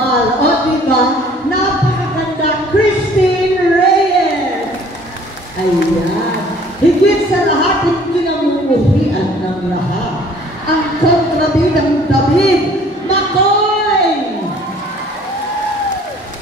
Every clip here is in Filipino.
Bal. O, diba? Napakaganda. Christine Reyes. Ayan. Higit sa lahat, hindi namumuhian ng lahat. Ang kontrabidang David Makoy.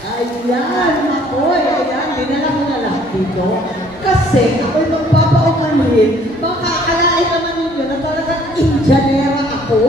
Ayan, Makoy. Ayan, dinala ko na lahat dito. Kasi ako'y magpapaumanhin, makakalain naman ninyo na talagang Indianera ako.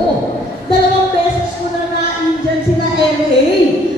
2 beses ko na na-Indian sila LA.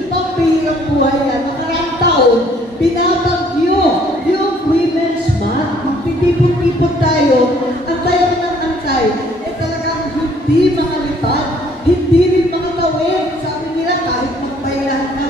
Pambihirang buhay yan. Nakarang taon, binabagyo yung Women's Month. Pipipot-pipot tayo. Antay ko ng antay. Eh talagang hindi makalipad, hindi rin makatawid. Sabi nila kahit magpahilan ka,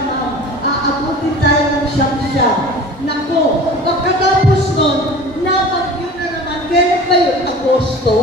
aabutin tayo ng siyam-siyam. Nako, pagkatapos nun, nabagyo na naman. Kailan ba yun? Agosto?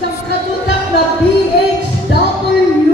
Sa katutak na BHW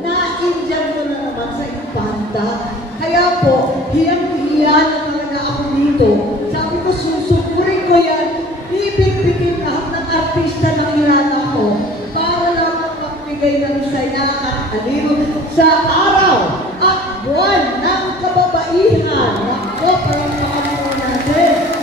na Indian ko na naman sa Infanta. Kaya po, hiyang-hiya na talaga ako dito. Sabi ko, susupurin ko yan. Bibig-bigin lahat ng artista ng Irana ko para lang magbigay ng saya at aliw sa araw at buwan ng kababaihan. Ako, parang makamuha natin.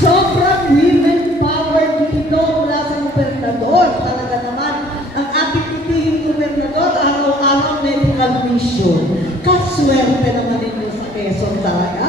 Sobrang women power dito mula sa gobernador. Talaga naman, ang ating itihing gobernador, araw-araw medical mission. Kaswerte naman ninyo sa Quezon talaga.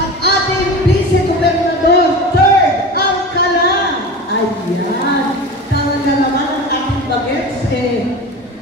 Ang ating vice-gobernador, 3rd Alcala. Ayan. Talaga naman ang ating bagets,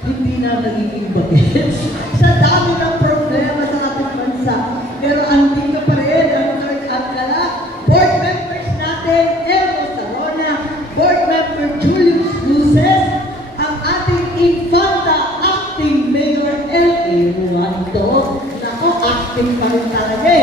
hindi na nagiging bagets. Sa dami ng problema sa ating bansa. Pero andito pa rin ang 3rd Alcala. Board members natin, Elmo Sarona, Board member Julius Luces, ang ating Infanta Acting Mayor L.A. Ruanto. Nako, acting pa rin talaga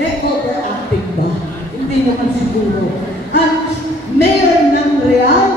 May overacting ba? Hindi naman siguro. At Mayor ng Real,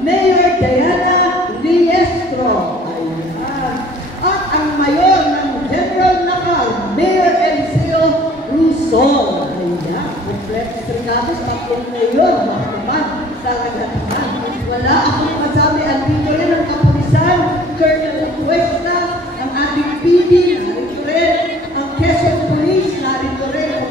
Mayor Diana Riestro. Ayan. At ang Mayor ng General Nakal, Mayor Eliseo Rusol. Ayan. Complex Ricados, 3 mayor. Bakit naman? Talaga naman. Wala akong masabi. Andito rin ang kapulisan, Colonel Cuesta, ang ating PD, narito rin, ang Quezon Police, narito rin.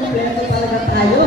Kompleto talaga tayo.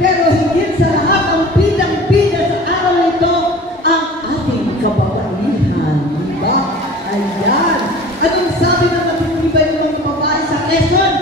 Pero higit sa lahat, ang pidang-pida sa araw ito, ang ating kababaihan. Diba? Ayan. Anong sabi ng matitibay ng babae sa Quezon?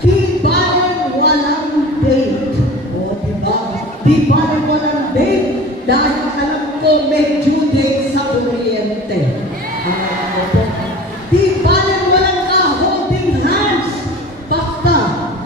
Di balen walang date. O, diba? Di balen walang date. Dahil alam ko may due date sa kuryente. Di balen walang holding hands. Basta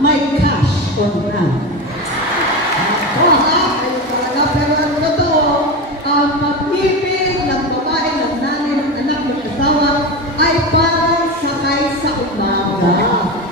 may cash on hand. Ako ha, kayo talaga. Pero ang totoo, ang pag-ibig ng babae, ng nanay, ng anak, ng asawa, ay parang sakay sa umaga.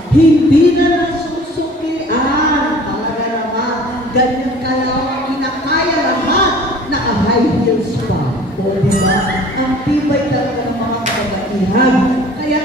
Hindi na nasusukian. Talaga naman, ganyan ka lang ang kinakaya lahat. Naka-high heels pa. O, diba? Ang tibay talaga ng mga kababaihan. Kaya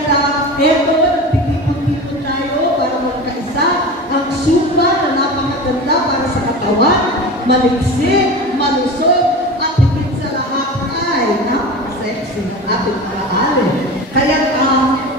eto ba, nagtitipon-tipon tayo para magkaisa. Ang sumba na napakaganda para sa katawan, maliksik, malusog, at higit sa lahat ay napaka-sexy ng ating alaali. Kaya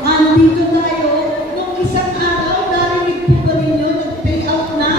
andito tayo, nung isang araw, narinig po ba ninyo, nag-payout na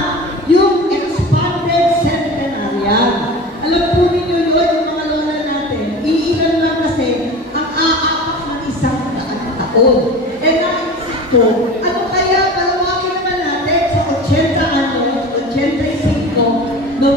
yung expanded centenarian. Alam po ninyo yun, yung mga lola natin, iilan lang kasi ang aapak ng 100 taon. Naisip ko, ano kaya, palawagin naman natin sa 80 anos, 85, 90,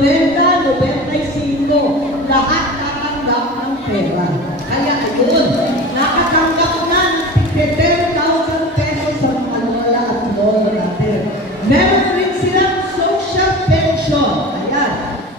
95, lahat nakatanggap ng pera. Kaya ayun, nakatanggap na ng 10,000 pesos sa mga lola at lola natin. Meron rin silang social pension. Ayan,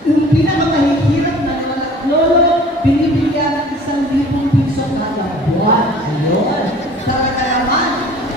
yung pinakamahihirap na lola at lolo, binibigyan ng 1,000 piso kada buwan. Ayun, talaga naman.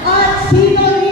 At sino rin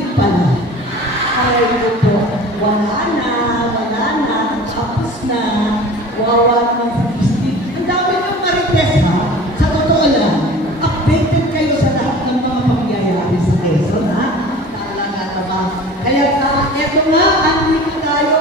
din pala. Ay, po, wala na, tapos na, wawa naman sa Christy. Ang dami ng marites ha, sa totoo lang, updated kayo sa lahat ng mga pangyayari sa Quezon ha. Talaga naman. Kaya eto nga, andito tayo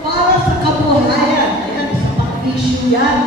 para sa kabuhayan. Ayan, isa pang issue yan.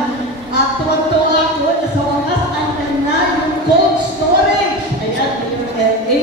At tuwa-tuwa ako na sa wakas andyan na yung cold storage. Ayan, yung LA.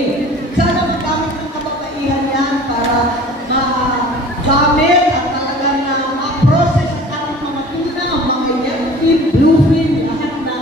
Sana magamit ng kababaihan yan para magamit at talagang ma-process ang mga tuna, mga yellowfin, bluefin, lahat na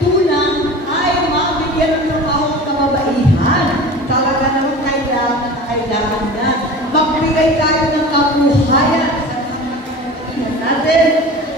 tuna ay mabigyan ng trabaho ng kababaihan. Talaga naman kailangan yan. Magbigay tayo ng kabuhayan sa kababaihan natin.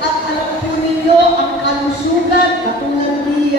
At alam po ninyo, ang kalusugan, katulad ni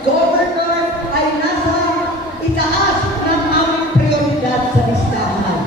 Governor, ay nasa itaas ng aming prioridad sa listahan.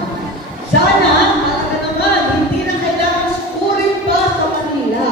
Sana, talaga naman, hindi na kailangan sukurin pa sa Manila.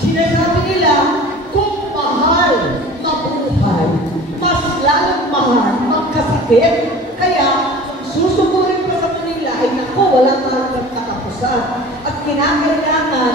Sinasabi nila, kung mahal, mabuhay, mas lalong mahal, magkasakit, kaya susukurin pa sa Manila, ay naku, wala talagang katapusan. At kinakailangan,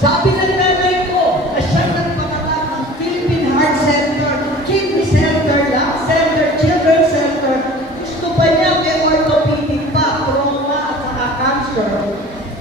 sabi ng nanay ko, na siya nagpamatak ng Philippine Heart Center, Kidney Center, Lung Center, Children's Center. Gusto pa niya may orthopedic pa, trauma at saka cancer.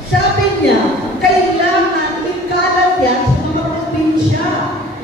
Sabi niya, kailangan ikalat yan sa mga probinsya.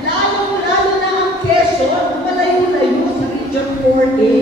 Lalo na ang Quezon, malayo-layo sa Region 4A.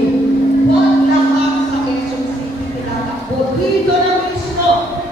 Huwag lahat sa Quezon City tinatakbo. Dito na mismo,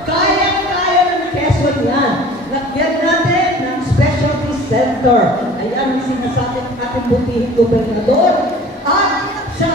kaya-kaya ng Quezon yan. Lagyan natin ng specialty center. Ayan ang sinasabi ng ating butihing gobernador. At sa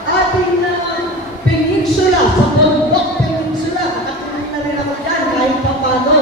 ating peninsula, sa Bundok Peninsula, nakatuloy na rin ako dyan kahit pa paano.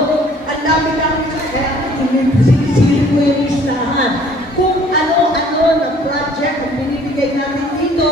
Ang dami namin kaya sinisili ko yung listahan. Kung ano-ano na project ang binibigay natin dito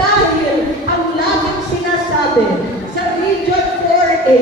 dahil ang laging sinasabi sa Region 4A,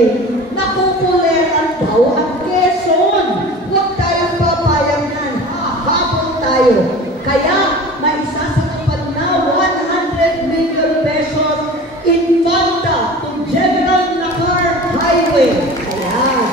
nakukuleran daw ang Quezon. Huwag tayong papayag yan. Hahabol tayo. Kaya, may isasakapal na 100 million pesos in Fanta to General Nakar Highway. Ayan.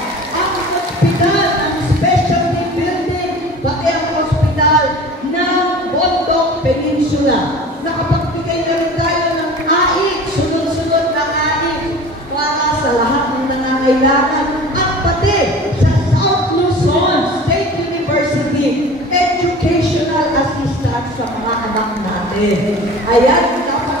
Ang hospital, ang specialty building, pati ang hospital ng Bundok Peninsula. Nakapagbigay na rin tayo ng AIC, sunod-sunod na AIC para sa lahat ng nangangailangan. At pati sa South Luzon State University, educational assistance sa mga anak natin. Ayan, dapat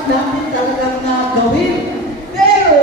natin talagang gawin. Pero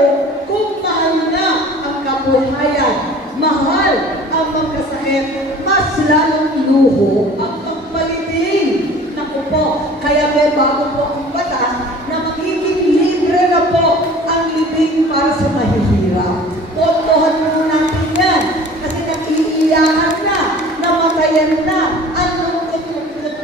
kung mahal na ang kabuhayan, mahal ang magkasakit, mas lalong luho ang pagpaliting. Naku po, kaya may bago po ang batas na magiging libre na po ang libing para sa mahihirap. Botohan mo natin yan kasi nag-iiyakan na, namatayan na, anong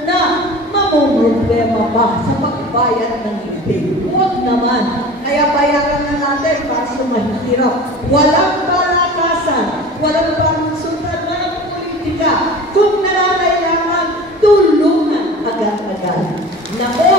na, mamumroblema pa sa pagbayad ng libing. Huwag naman. Kaya bayaran na natin para sa mahihirap. Walang palakasan, walang pangusundan, walang politika. Kung nangangailangan, tulungan agad-agad. Nako,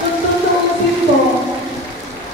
kung tutuusin mo,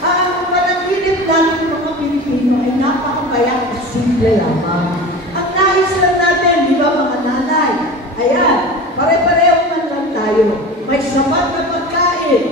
ang panaginip natin mga Pilipino ay napakabayang at simple lamang. Ang nais lang natin, di ba mga nanay? Ayan, pare-pareho man lang tayo. May sapat na pagkain,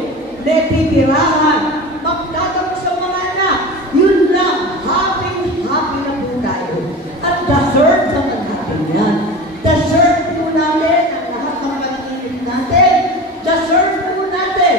netitirahan, magtatapos sa mga anak. Yun lang, happy-happy na po tayo. At deserve naman natin yan. Deserve po natin ang lahat ng panaginip natin. Deserve po natin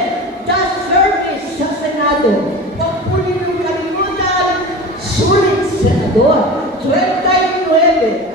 the service sa Senado. Huwag po ninyong kalimutan, sulit Senador. 29,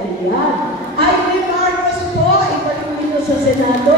ayan. Ivy Marcos po, ibalik ninyo sa Senado.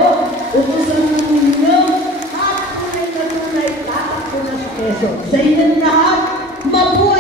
Utusan po ninyo, at tunay na tunay, tatak po na sa Quezon. Sa inyong lahat, mabuhay!